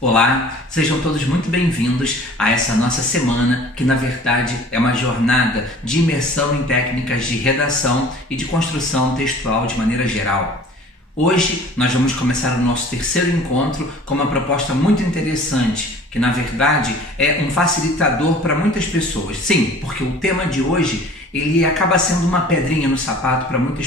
Olá, sejam todos muito bem-vindos a essa nossa semana, que na verdade é uma jornada de imersão em técnicas de redação e de construção textual de maneira geral. Hoje nós vamos começar o nosso terceiro encontro com uma proposta muito interessante, que na verdade é um facilitador para muitas pessoas. Sim, porque o tema de hoje ele acaba sendo uma pedrinha no sapato para muitas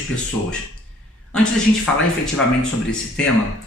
pessoas. Antes da gente falar efetivamente sobre esse tema,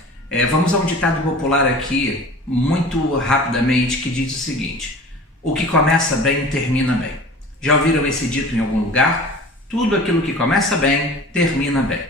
vamos a um ditado popular aqui, muito rapidamente, que diz o seguinte: o que começa bem, termina bem. Já ouviram esse dito em algum lugar? Tudo aquilo que começa bem, termina bem.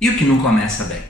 E o que não começa bem?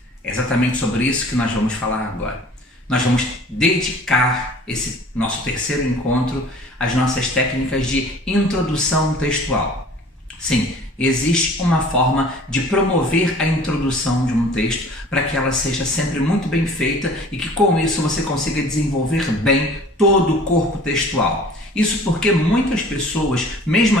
É exatamente sobre isso que nós vamos falar agora. Nós vamos dedicar esse nosso terceiro encontro às nossas técnicas de introdução textual. Sim, existe uma forma de promover a introdução de um texto para que ela seja sempre muito bem feita e que com isso você consiga desenvolver bem todo o corpo textual. Isso porque muitas pessoas, mesmo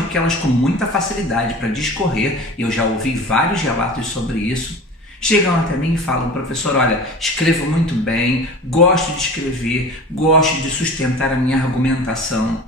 aquelas com muita facilidade para discorrer, e eu já ouvi vários relatos sobre isso, chegam até mim e falam: professor, olha, escrevo muito bem, gosto de escrever, gosto de sustentar a minha argumentação,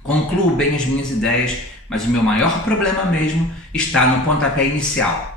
concluo bem as minhas ideias, mas o meu maior problema mesmo está no pontapé inicial.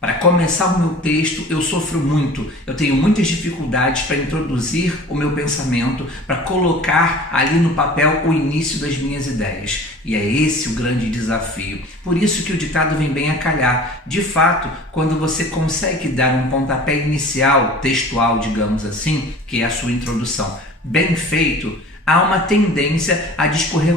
Para começar o meu texto, eu sofro muito, eu tenho muitas dificuldades para introduzir o meu pensamento, para colocar ali no papel o início das minhas ideias. E é esse o grande desafio. Por isso que o ditado vem bem a calhar. De fato, quando você consegue dar um pontapé inicial, textual, digamos assim, que é a sua introdução, bem feito, há uma tendência a discorrer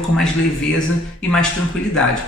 com mais leveza e mais tranquilidade.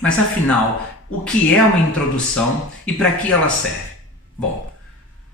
Mas afinal, o que é uma introdução e para que ela serve? Bom,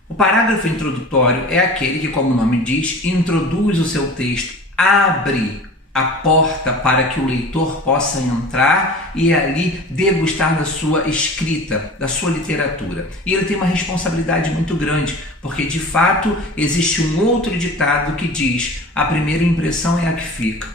o parágrafo introdutório é aquele que, como o nome diz, introduz o seu texto, abre a porta para que o leitor possa entrar e ali degustar da sua escrita, da sua literatura. E ele tem uma responsabilidade muito grande, porque de fato existe um outro ditado que diz: a primeira impressão é a que fica.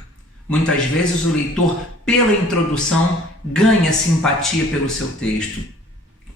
Muitas vezes o leitor, pela introdução, ganha simpatia pelo seu texto.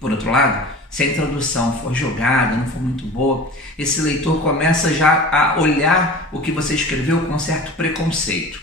Por outro lado, se a introdução for jogada, não for muito boa, esse leitor começa já a olhar o que você escreveu com certo preconceito.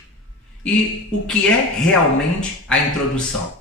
E o que é realmente a introdução?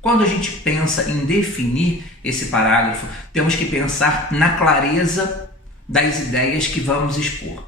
Quando a gente pensa em definir esse parágrafo, temos que pensar na clareza das ideias que vamos expor.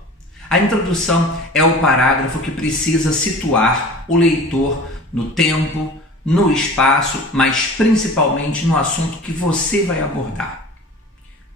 A introdução é o parágrafo que precisa situar o leitor no tempo, no espaço, mas principalmente no assunto que você vai abordar.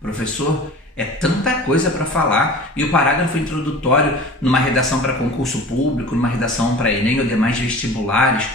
Professor, é tanta coisa para falar, e o parágrafo introdutório numa redação para concurso público, numa redação para Enem ou demais vestibulares,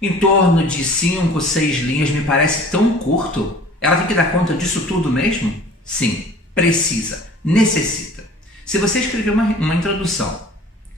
em torno de 5, 6 linhas, me parece tão curto. Ela tem que dar conta disso tudo mesmo? Sim, precisa, necessita. Se você escrever uma introdução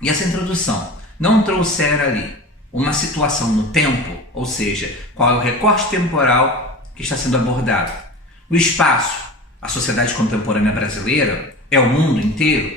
e essa introdução não trouxer ali uma situação no tempo, ou seja, qual é o recorte temporal que está sendo abordado, o espaço, a sociedade contemporânea brasileira, é o mundo inteiro,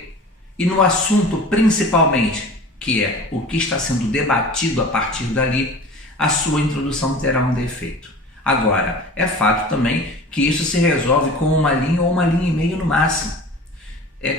e no assunto principalmente, que é o que está sendo debatido a partir dali, a sua introdução terá um defeito. Agora, é fato também que isso se resolve com uma linha ou uma linha e meia no máximo.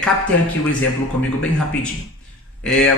Captem aqui o exemplo comigo bem rapidinho.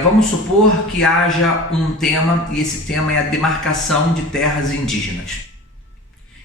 Vamos supor que haja um tema, e esse tema é a demarcação de terras indígenas.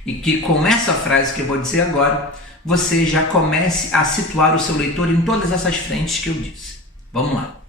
E que com essa frase que eu vou dizer agora, você já comece a situar o seu leitor em todas essas frentes que eu disse. Vamos lá.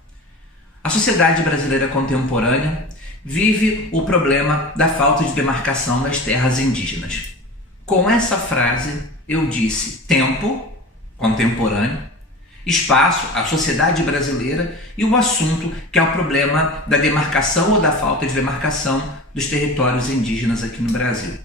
A sociedade brasileira contemporânea vive o problema da falta de demarcação das terras indígenas. Com essa frase, eu disse tempo, contemporâneo, espaço, a sociedade brasileira, e o assunto, que é o problema da demarcação ou da falta de demarcação dos territórios indígenas aqui no Brasil.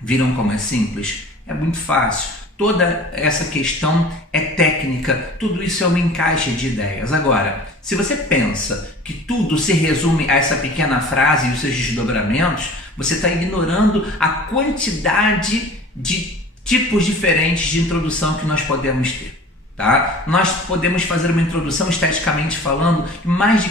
Viram como é simples? É muito fácil. Toda essa questão é técnica, tudo isso é um encaixe de ideias. Agora, se você pensa que tudo se resume a essa pequena frase e os seus desdobramentos, você está ignorando a quantidade de tipos diferentes de introdução que nós podemos ter. Tá? Nós podemos fazer uma introdução, esteticamente falando, em mais de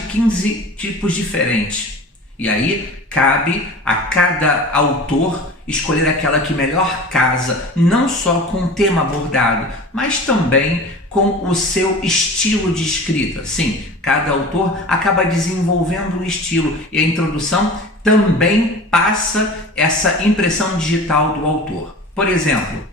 15 tipos diferentes. E aí cabe a cada autor escolher aquela que melhor casa, não só com o tema abordado, mas também com o seu estilo de escrita. Sim, cada autor acaba desenvolvendo um estilo e a introdução também passa essa impressão digital do autor. Por exemplo,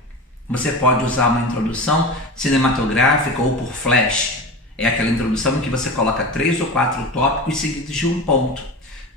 você pode usar uma introdução cinematográfica ou por flash. É aquela introdução em que você coloca 3 ou 4 tópicos seguidos de um ponto.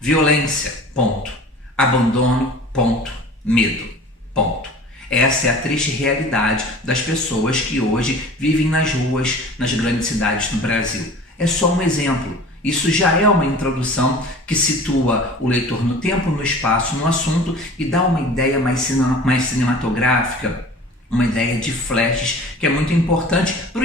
Violência, ponto. Abandono, ponto. Medo, ponto. Essa é a triste realidade das pessoas que hoje vivem nas ruas, nas grandes cidades do Brasil. É só um exemplo. Isso já é uma introdução que situa o leitor no tempo, no espaço, no assunto e dá uma ideia mais cinematográfica, uma ideia de flashes que é muito importante para o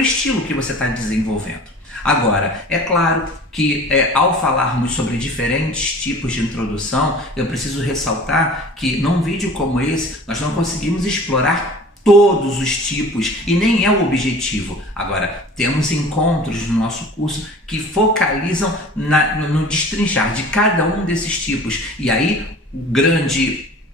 estilo que você está desenvolvendo. Agora, é claro que ao falarmos sobre diferentes tipos de introdução, eu preciso ressaltar que num vídeo como esse nós não conseguimos explorar todos os tipos e nem é o objetivo. Agora, temos encontros no nosso curso que focalizam no destrinchar de cada um desses tipos. E aí, o grande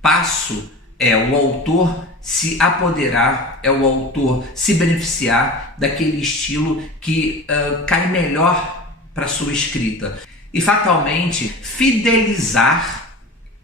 passo é o autor se apoderar, é o autor se beneficiar daquele estilo que cai melhor para sua escrita. E fatalmente, fidelizar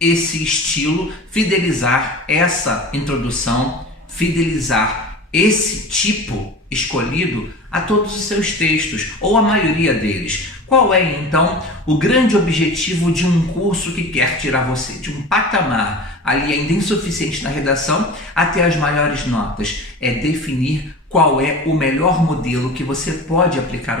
esse estilo, fidelizar essa introdução, fidelizar esse tipo escolhido a todos os seus textos, ou a maioria deles. Qual é, então, o grande objetivo de um curso que quer tirar você de um patamar ali ainda insuficiente na redação até as maiores notas? É definir qual é o melhor modelo que você pode aplicar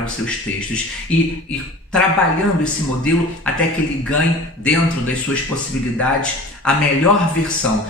aos seus textos e trabalhando esse modelo até que ele ganhe, dentro das suas possibilidades, a melhor versão.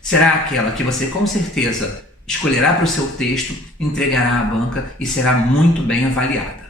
Será aquela que você com certeza escolherá para o seu texto, entregará à banca e será muito bem avaliada.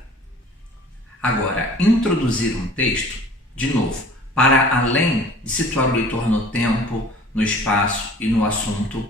Agora, introduzir um texto, de novo, para além de situar o leitor no tempo, no espaço e no assunto,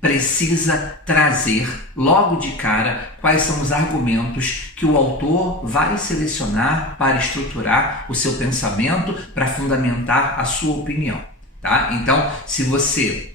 precisa trazer logo de cara quais são os argumentos que o autor vai selecionar para estruturar o seu pensamento, para fundamentar a sua opinião. Tá? Então, se você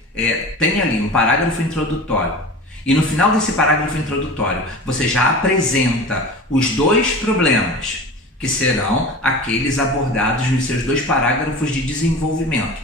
tem ali um parágrafo introdutório e no final desse parágrafo introdutório você já apresenta os 2 problemas que serão aqueles abordados nos seus 2 parágrafos de desenvolvimento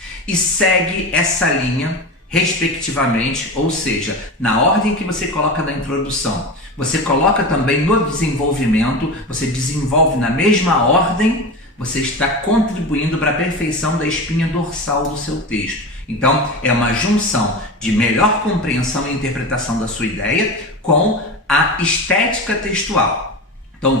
e segue essa linha respectivamente, ou seja, na ordem que você coloca na introdução, você coloca também no desenvolvimento, você desenvolve na mesma ordem, você está contribuindo para a perfeição da espinha dorsal do seu texto. Então, é uma junção de melhor compreensão e interpretação da sua ideia com a estética textual. Então,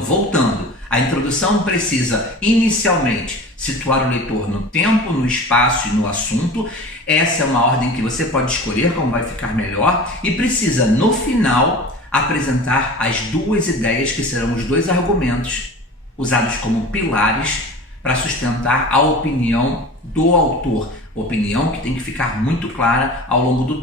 voltando, a introdução precisa inicialmente situar o leitor no tempo, no espaço e no assunto. Essa é uma ordem que você pode escolher como vai ficar melhor e precisa, no final, apresentar as 2 ideias que serão os 2 argumentos usados como pilares para sustentar a opinião do autor, opinião que tem que ficar muito clara ao longo do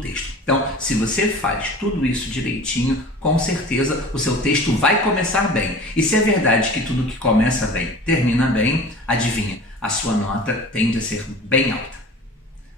texto. Então, se você faz tudo isso direitinho, com certeza o seu texto vai começar bem. E se é verdade que tudo que começa bem termina bem, adivinha, a sua nota tende a ser bem alta.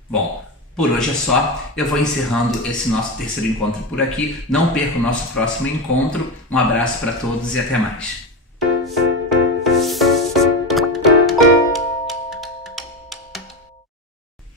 Bom, por hoje é só. Eu vou encerrando esse nosso terceiro encontro por aqui. Não perca o nosso próximo encontro. Um abraço para todos e até mais.